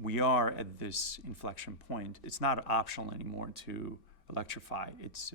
We are at this inflection point. It's not optional anymore to electrify. It's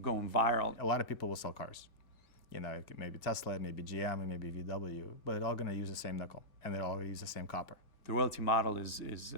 going viral. A lot of people will sell cars. Maybe Tesla, maybe GM, maybe VW, but they're all going to use the same nickel, and they all use the same copper. The royalty model is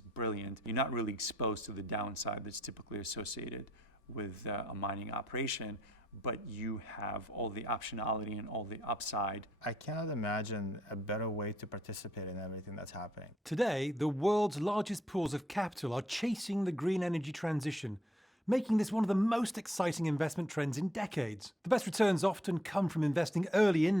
brilliant. You're not really exposed to the downside that's typically associated with a mining operation, but you have all the optionality and all the upside. I cannot imagine a better way to participate in everything that's happening. Today, the world's largest pools of capital are chasing the green energy transition, making this one of the most exciting investment trends in decades. The best returns often come from investing early in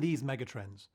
these megatrends.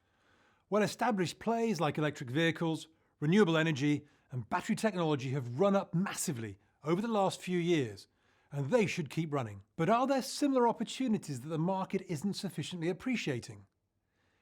Well-established plays like electric vehicles, renewable energy, and battery technology have run up massively over the last few years, and they should keep running. But are there similar opportunities that the market isn't sufficiently appreciating?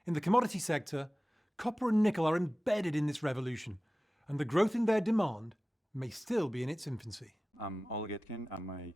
In the commodity sector, copper and nickel are embedded in this revolution, and the growth in their demand may still be in its infancy. I'm Oleg Itkin. I'm a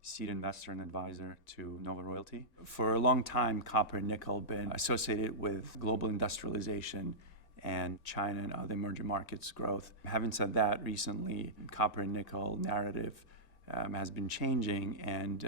seed investor and advisor to Nova Royalty. For a long time, copper and nickel have been associated with global industrialization and China and other emerging markets' growth. Having said that, recently, copper and nickel narrative has been changing and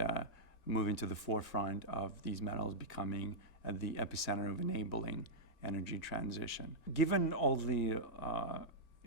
moving to the forefront of these metals becoming at the epicenter of enabling energy transition. Given all the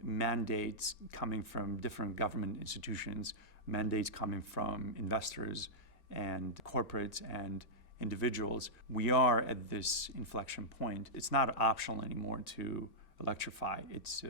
mandates coming from different government institutions, mandates coming from investors and corporates and individuals, we are at this inflection point. It's not optional anymore to electrify. It's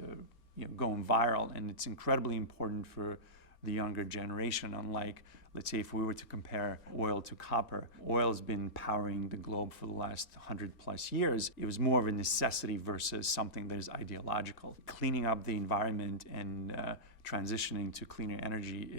going viral, and it's incredibly important for the younger generation. Unlike, let's say, if we were to compare oil to copper, oil has been powering the globe for the last 100+ years. It was more of a necessity versus something that is ideological. Cleaning up the environment and transitioning to cleaner energy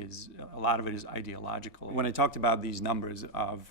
a lot of it is ideological. When I talked about these numbers of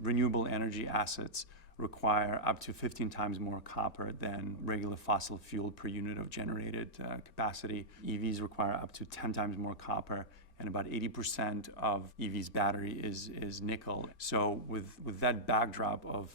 renewable energy assets require up to 15 times more copper than regular fossil fuel per unit of generated capacity. EVs require up to 10 times more copper, and about 80% of EVs battery is nickel. So with that backdrop of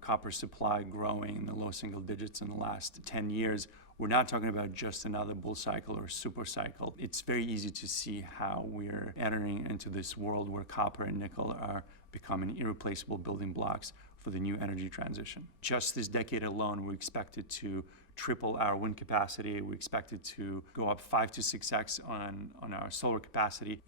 copper supply growing in the low single digits in the last 10 years, we're not talking about just another bull cycle or super cycle. It's very easy to see how we're entering into this world where copper and nickel are becoming irreplaceable building blocks for the new energy transition. Just this decade alone, we expected to triple our wind capacity. We expected to go up 5 to 6x on our solar capacity.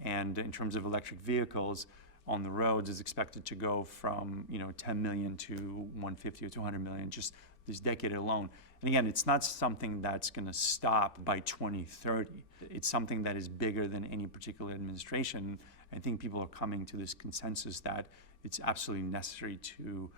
And in terms of electric vehicles on the roads, is expected to go from 10 million to 150 or 200 million just this decade alone. And again, it's not something that's going to stop by 2030. It's something that is bigger than any particular administration. I think people are coming to this consensus that it's absolutely necessary to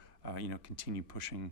continue pushing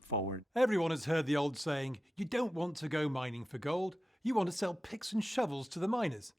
forward. Everyone has heard the old saying, you don't want to go mining for gold, you want to sell picks and shovels to the miners.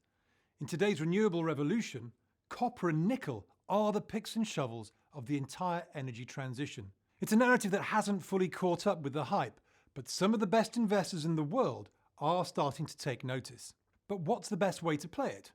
In today's renewable revolution, copper and nickel are the picks and shovels of the entire energy transition. It's a narrative that hasn't fully caught up with the hype, but some of the best investors in the world are starting to take notice. But what's the best way to play it?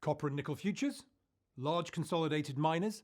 Copper and nickel futures? Large consolidated miners?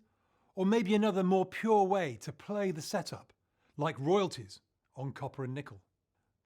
Or maybe another more pure way to play the setup, like royalties on copper and nickel?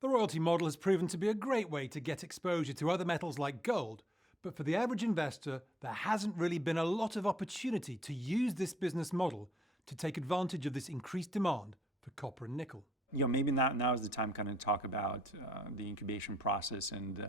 The royalty model has proven to be a great way to get exposure to other metals like gold, but for the average investor, there hasn't really been a lot of opportunity to use this business model to take advantage of this increased demand for copper and nickel. Maybe now is the time kind of talk about the incubation process and,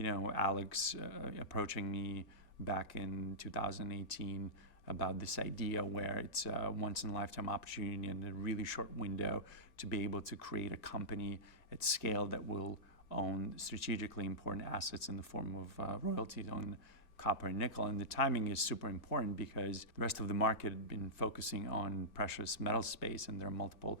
Alex approaching me back in 2018 about this idea where it's a once-in-a-lifetime opportunity in a really short window to be able to create a company at scale that will own strategically important assets in the form of royalties on copper and nickel. And the timing is super important because the rest of the market had been focusing on precious metal space, and there are multiple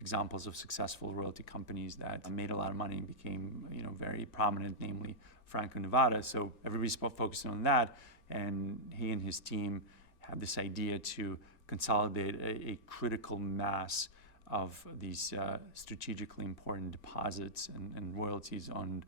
examples of successful royalty companies that made a lot of money and became very prominent, namely Franco-Nevada. So everybody's focusing on that, and he and his team had this idea to consolidate a critical mass of these strategically important deposits and royalties on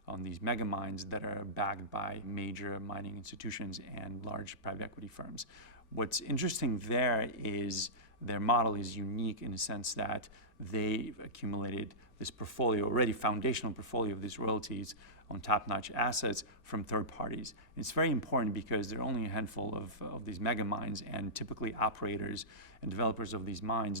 these mega mines that are backed by major mining institutions and large private equity firms. What's interesting there is their model is unique in the sense that they've accumulated this portfolio, already foundational portfolio of these royalties on top-notch assets from third parties. And it's very important because there are only a handful of these mega mines, and typically operators and developers of these mines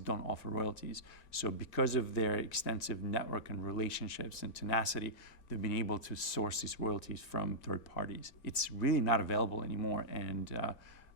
don't offer royalties. So because of their extensive network and relationships and tenacity, they've been able to source these royalties from third parties. It's really not available anymore, and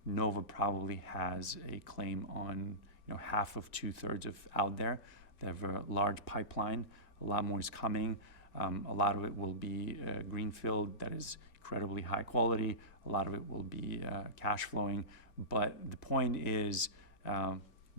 Nova probably has a claim on half of 2/3 of out there. They have a large pipeline. A lot more is coming. A lot of it will be greenfield that is incredibly high quality. A lot of it will be cash flowing. But the point is,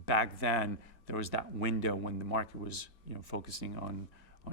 back then, there was that window when the market was focusing on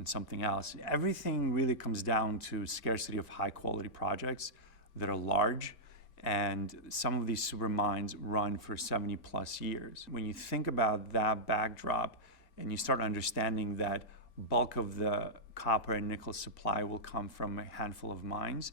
something else. Everything really comes down to scarcity of high quality projects that are large. And some of these super mines run for 70 plus years. When you think about that backdrop and you start understanding that bulk of the copper and nickel supply will come from a handful of mines,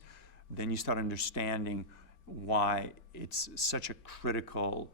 then you start understanding why it's such a critical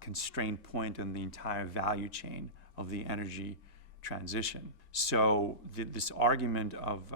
constraint point in the entire value chain of the energy transition. So this argument of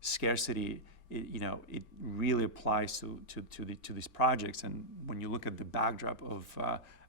scarcity, it really applies to these projects. And when you look at the backdrop of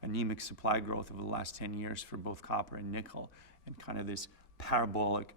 anemic supply growth over the last 10 years for both copper and nickel, and kind of this parabolic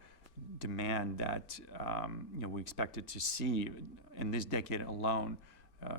demand that we expected to see in this decade alone,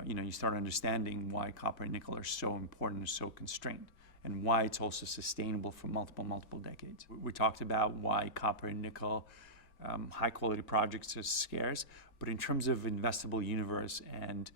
you start understanding why copper and nickel are so important and so constrained, and why it's also sustainable for multiple decades. We talked about why copper and nickel, high quality projects are scarce, but in terms of investable universe and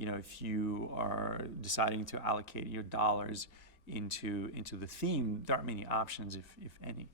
if you are deciding to allocate your dollars into the theme, there aren't many options, if any.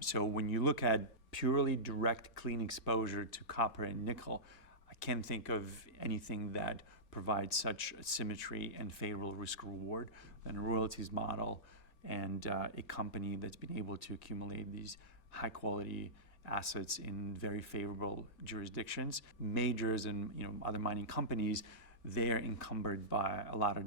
So when you look at purely direct clean exposure to copper and nickel, I can't think of anything that provides such symmetry and favorable risk reward than a royalties model and a company that's been able to accumulate these high quality assets in very favorable jurisdictions. Majors and other mining companies, they're encumbered by a lot of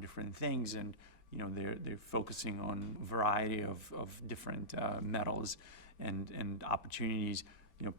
different things, and they're focusing on a variety of different metals and opportunities.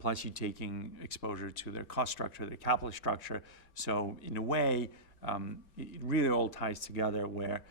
Plus you taking exposure to their cost structure, their capital structure. So in a way, it really all ties together where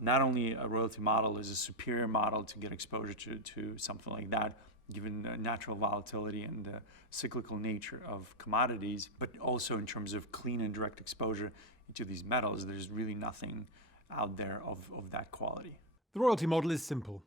not only a royalty model is a superior model to get exposure to something like that, given the natural volatility and the cyclical nature of commodities, but also in terms of clean and direct exposure to these metals, there's really nothing out there of that quality. The royalty model is simple.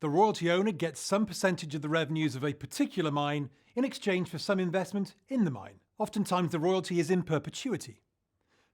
The royalty owner gets some percentage of the revenues of a particular mine in exchange for some investment in the mine. Oftentimes the royalty is in perpetuity.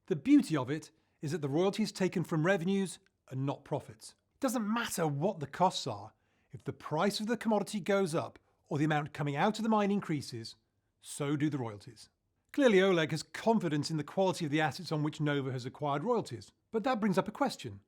The beauty of it is that the royalty is taken from revenues and not profits. It doesn't matter what the costs are. If the price of the commodity goes up or the amount coming out of the mine increases, so do the royalties. Clearly Oleg has confidence in the quality of the assets on which Nova has acquired royalties. But that brings up a question.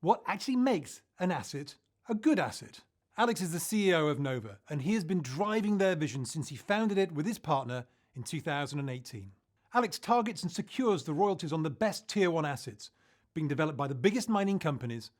What actually makes an asset a good asset? Alex is the CEO of Nova, and he has been driving their vision since he founded it with his partner in 2018. Alex targets and secures the royalties on the best Tier 1 assets, being developed by the biggest mining companies,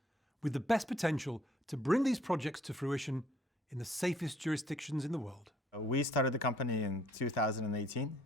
with the best potential to bring these projects to fruition in the safest jurisdictions in the world. We started the company in 2018,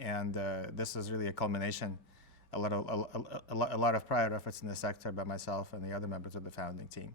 and this is really a culmination, a lot of prior efforts in the sector by myself and the other members of the founding team.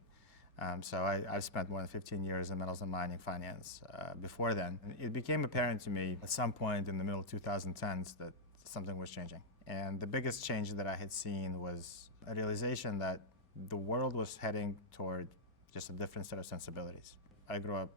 So I've spent more than 15 years in metals and mining finance before then. It became apparent to me at some point in the middle 2010s that something was changing. And the biggest change that I had seen was a realization that the world was heading toward just a different set of sensibilities. I grew up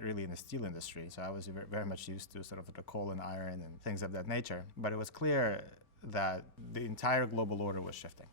really in the steel industry, so I was very much used to sort of the coal and iron and things of that nature. But it was clear that the entire global order was shifting.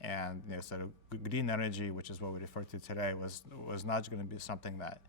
And sort of green energy, which is what we refer to today, was not going to be something that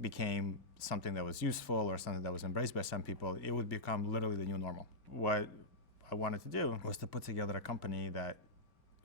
became something that was useful or something that was embraced by some people. It would become literally the new normal. What I wanted to do was to put together a company that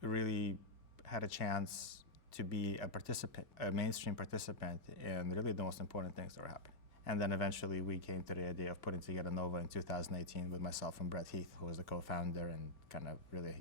really had a chance to be a participant, a mainstream participant in really the most important things that were happening. And then eventually we came to the idea of putting together Nova in 2018 with myself and Brett Heath, who was the co-founder and kind of really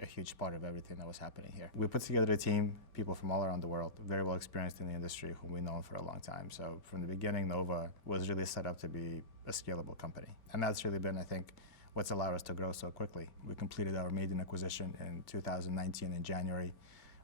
a huge part of everything that was happening here. We put together a team, people from all around the world, very well experienced in the industry, whom we've known for a long time. So from the beginning, Nova was really set up to be a scalable company. And that's really been, I think, what's allowed us to grow so quickly. We completed our maiden acquisition in 2019 in January,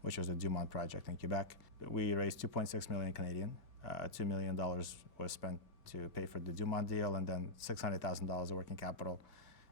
which was the Dumont project in Quebec. We raised 2.6 million Canadian. $2 million was spent to pay for the Dumont deal, and then $600,000 of working capital,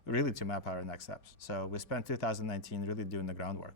really to map our next steps. So we spent 2019 really doing the groundwork,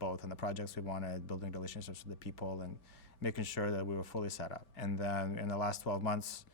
both on the projects we wanted, building relationships with the people, and making sure that we were fully set up. And then in the last 12 months,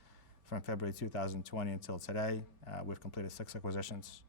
from February 2020 until today, we've completed 6 acquisitions,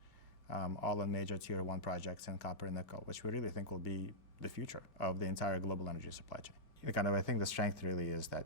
all in major tier 1 projects in copper and nickel, which we really think will be the future of the entire global energy supply chain. I think the strength really is that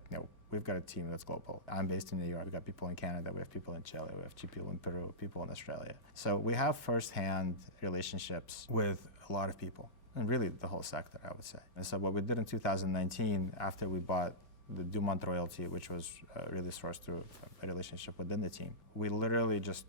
we've got a team that's global. I'm based in New York. We've got people in Canada. We have people in Chile. We have people in Peru, people in Australia. So we have firsthand relationships with a lot of people, and really the whole sector, I would say. And so what we did in 2019, after we bought the Dumont royalty, which was really sourced through a relationship within the team, we literally just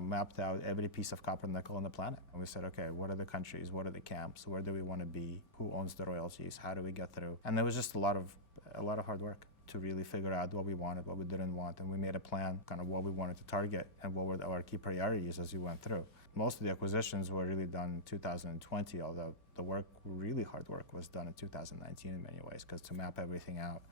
mapped out every piece of copper and nickel on the planet. And we said, okay, what are the countries? What are the camps? Where do we want to be? Who owns the royalties? How do we get through? And there was just a lot of hard work to really figure out what we wanted, what we didn't want. And we made a plan, kind of what we wanted to target and what were our key priorities as we went through. Most of the acquisitions were really done in 2020, although the work, really hard work, was done in 2019 in many ways, because to map everything out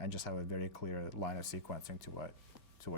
and just have a very clear line of sequencing to what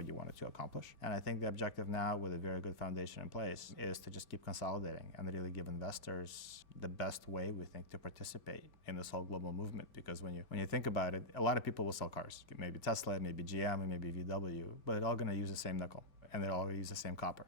you wanted to accomplish. And I think the objective now, with a very good foundation in place, is to just keep consolidating and really give investors the best way, we think, to participate in this whole global movement. Because when you think about it, a lot of people will sell cars. Maybe Tesla, maybe GM, and maybe VW, but they're all going to use the same nickel, and they're all going to use the same copper.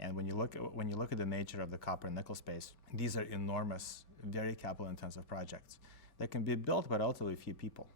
And when you look at the nature of the copper and nickel space, these are enormous, very capital-intensive projects that can be built by relatively few people.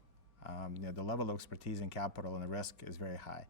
The level of expertise and capital and the risk is very high.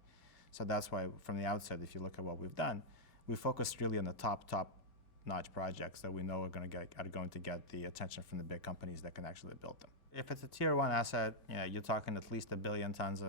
So that's why from the outset, if you look at what we've done, we focused really on the top-notch projects that we know are going to get the attention from the big companies that can actually build them. If it's a tier 1 asset, you're talking at least 1 billion tons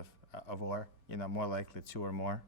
of ore, more likely 2 or more.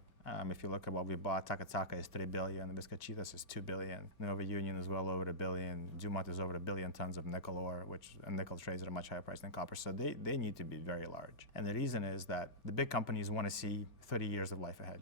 If you look at what we bought, Taka is 3 billion, Vizcachitas is 2 billion, Nova Union is well over 1 billion, Dumont is over 1 billion tons of nickel ore, and nickel trades at a much higher price than copper, so they need to be very large. And the reason is that the big companies want to see 30 years of life ahead,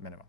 minimum.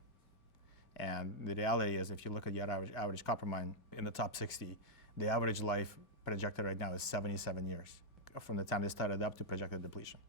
And the reality is, if you look at the average copper mine in the top 60, the average life projected right now is 77 years, from the time they started up to projected depletion.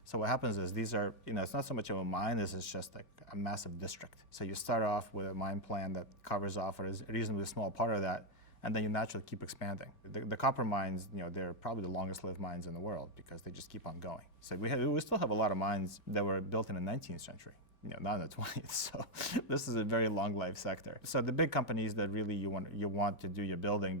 So what happens is these are, it's not so much of a mine, this is just like a massive district. So you start off with a mine plan that covers off a reasonably small part of that, and then you naturally keep expanding. The copper mines, they're probably the longest lived mines in the world because they just keep on going. So we still have a lot of mines that were built in the 19th century, not in the 20th. So this is a very long life sector. So the big companies that really you want to do your building,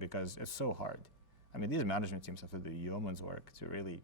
because it's so hard. I mean, these management teams have to do yeoman's work to really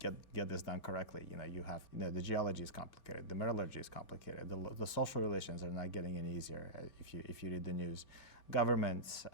get this done correctly. You have, the geology is complicated, the metallurgy is complicated, the social relations are not getting any easier if you read the news. Governments,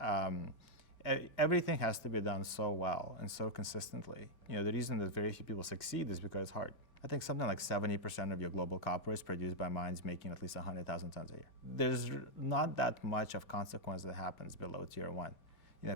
everything has to be done so well and so consistently. The reason that very few people succeed is because it's hard. I think something like 70% of your global copper is produced by mines making at least 100,000 tons a year. There's not that much of consequence that happens below tier 1.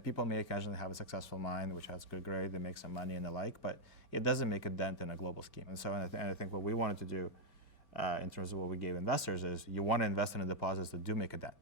People may occasionally have a successful mine which has good grade, they make some money and the like, but it doesn't make a dent in a global scheme. And so, I think what we wanted to do in terms of what we gave investors is, you want to invest in the deposits that do make a dent.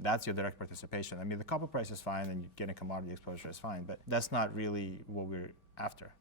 That's your direct participation. I mean, the copper price is fine and getting commodity exposure is fine, but that's not really what we're after.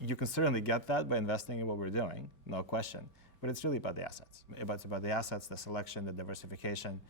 You can certainly get that by investing in what we're doing, no question, but it's really about the assets. It's about the assets, the selection, the diversification,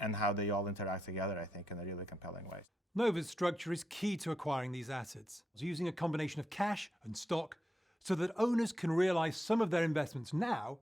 and how they all interact together, I think, in a really compelling way. Nova's structure is key to acquiring these assets, using a combination of cash and stock so that owners can realise some of their investments now,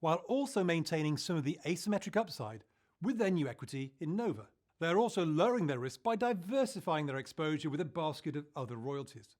while also maintaining some of the asymmetric upside with their new equity in Nova. They're also lowering their risk by diversifying their exposure with a basket of other royalties.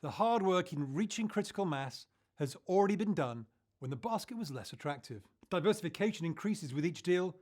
The hard work in reaching critical mass has already been done when the basket was less attractive. Diversification increases with each deal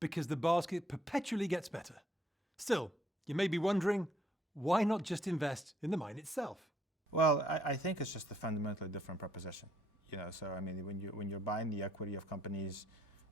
because the basket perpetually gets better. Still, you may be wondering, why not just invest in the mine itself? Well, I think it's just a fundamentally different proposition. So I mean, when you're buying the equity of companies,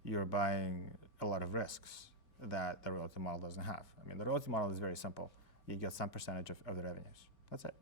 you're buying a lot of risks that the royalty model doesn't have. I mean, the royalty model is very simple. You get some percentage of the revenues. That's it.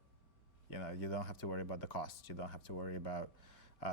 You don't have to worry about the costs. You don't have to worry about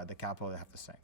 the capital they have to sink.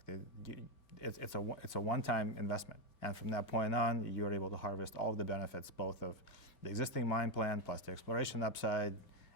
It's a one-time investment, and from that point on, you're able to harvest all of the benefits, both of the existing mine plan plus the exploration upside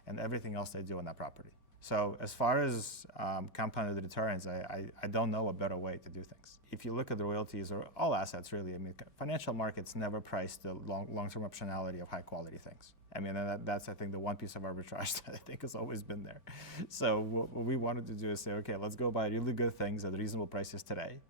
and everything else they do on that property. So as far as compounded returns, I don't know a better way to do things. If you look at the royalties or all assets really, I mean, financial markets never price the long-term optionality of high-quality things. I mean, and that's, I think, the one piece of arbitrage that I think has always been there. So what we wanted to do is say, okay, let's go buy really good things at reasonable prices today,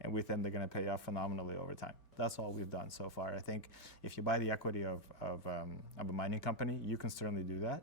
and we think they're going to pay off phenomenally over time. That's all we've done so far. I think if you buy the equity of a mining company, you can certainly do that.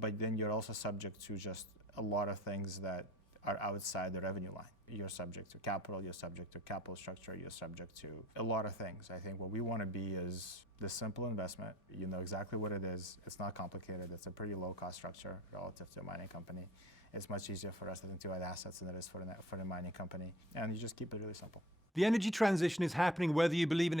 But then you're also subject to just a lot of things that are outside the revenue line. You're subject to capital, you're subject to capital structure, you're subject to a lot of things. I think what we want to be is this simple investment. You know exactly what it is. It's not complicated. It's a pretty low cost structure relative to a mining company. It's much easier for us, I think, to add assets than it is for a mining company. And you just keep it really simple. The energy transition is happening whether you believe in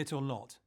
it or not.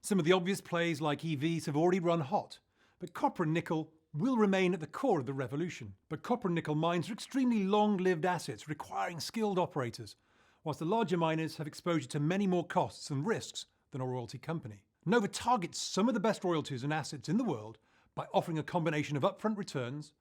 Some of the obvious plays like EVs have already run hot, but copper and nickel will remain at the core of the revolution. But copper and nickel mines are extremely long-lived assets requiring skilled operators, whilst the larger miners have exposure to many more costs and risks than a royalty company. Nova targets some of the best royalties and assets in the world by offering a combination of upfront returns,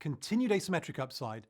continued asymmetric upside,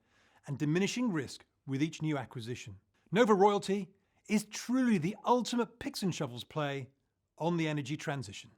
and diminishing risk with each new acquisition. Nova Royalty is truly the ultimate picks and shovels play on the energy transition.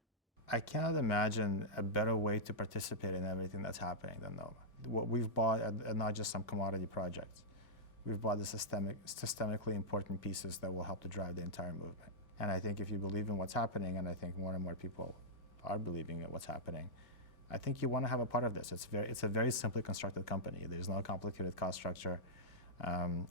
I cannot imagine a better way to participate in everything that's happening than Nova. What we've bought are not just some commodity projects. We've bought the systemically important pieces that will help to drive the entire movement. And I think if you believe in what's happening, and I think more and more people are believing in what's happening, I think you want to have a part of this. It's a very simply constructed company. There's no complicated cost structure.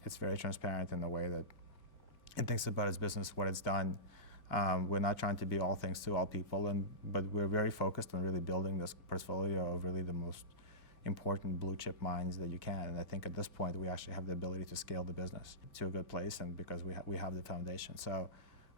It's very transparent in the way that it thinks about its business, what it's done. We're not trying to be all things to all people, but we're very focused on really building this portfolio of really the most important blue chip mines that you can. And I think at this point we actually have the ability to scale the business to a good place, and because we have the foundation. So,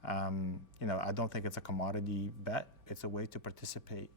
I don't think it's a commodity bet. It's a way to participate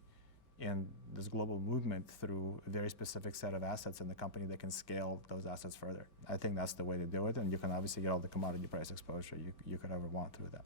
in this global movement through a very specific set of assets in the company that can scale those assets further. I think that's the way to do it, and you can obviously get all the commodity price exposure you could ever want through that.